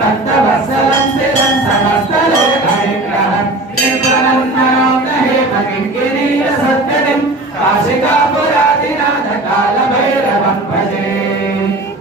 भक्तवत्सलं स्थिरं समस्तलोकविग्रहं निर्मलं नमाम्यहेमकिङ्किरीयसत्यदिं काशिकापुरादिनाथ कालभैरवं भजे।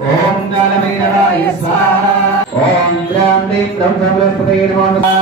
ॐ कालभैरवाय स्वाहा। ॐ द्रां द्रीं द्रं बृहस्पतये नमो नमः।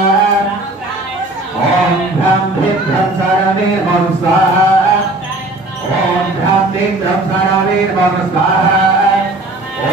ॐ भ्रां भ्रीं भ्रं सारावे नमो स्वाहा। ॐ भ्रां भ्रीं भ्रं सारावे नमो स्वाहा। ॐ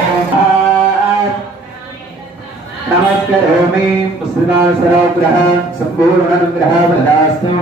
नमस्करोमि पुष्पिनासरोग्रह सम्पूर्णानुग्रह वरदास्तु।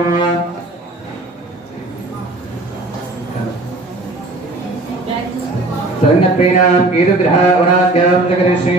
सर्वप्रेणां केतुग्रह वनाद्यां जगदीशे।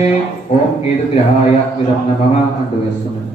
ओम केतुग्रहाय विदं नमः अंडुवेस्सुमन्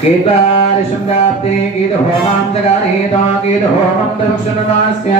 केतुवारिशंगाप्ते केतुहोमां जगारेतो केतुहोमं प्रदक्षिणमास्य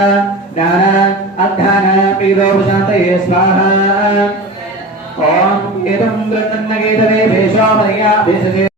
ज्ञान अध्यान प्रीतोपशान्तये स्वाहा। ओम केतुं गृह्णन्नकेतवे भेषो मया भेषजे